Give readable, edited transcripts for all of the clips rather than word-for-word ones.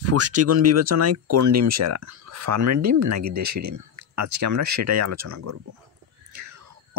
পুষ্টিগুণ বিবেচনায় কোন ডিম সেরা, ফার্মের ডিম নাকি দেশি ডিম? আজকে আমরা সেটাই আলোচনা করব।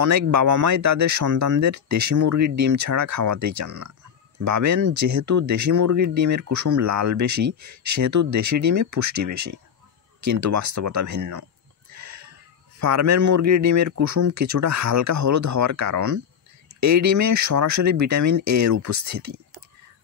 অনেক বাবা মাই তাদের সন্তানদের দেশি মুরগির ডিম ছাড়া খাওয়াতেই চান না। ভাবেন যেহেতু দেশি মুরগির ডিমের কুসুম লাল বেশি সেহেতু দেশি ডিমে পুষ্টি বেশি, কিন্তু বাস্তবতা ভিন্ন। ফার্মের মুরগির ডিমের কুসুম কিছুটা হালকা হলুদ হওয়ার কারণ এই ডিমে সরাসরি ভিটামিন এ এর উপস্থিতি।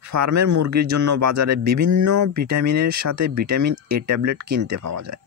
ফার্মের মুরগির জন্য বাজারে বিভিন্ন ভিটামিনের সাথে ভিটামিন এ ট্যাবলেট কিনতে পাওয়া যায়,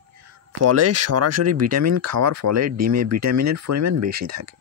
ফলে সরাসরি ভিটামিন খাওয়ার ফলে ডিমে ভিটামিনের পরিমাণ বেশি থাকে।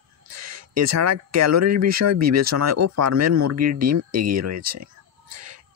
এছাড়া ক্যালোরির বিষয় বিবেচনায় ও ফার্মের মুরগির ডিম এগিয়ে রয়েছে।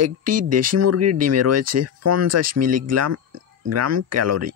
একটি দেশি মুরগির ডিমে রয়েছে 50 মিলিগ্রাম ক্যালোরি,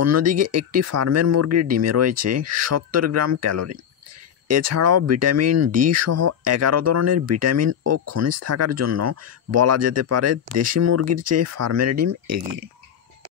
অন্যদিকে একটি ফার্মের মুরগির ডিমে রয়েছে 70 গ্রাম ক্যালোরি। এছাড়াও ভিটামিন ডি সহ 11 ধরনের ভিটামিন ও খনিজ থাকার জন্য বলা যেতে পারে দেশি মুরগির চেয়ে ফার্মের ডিম এগিয়ে।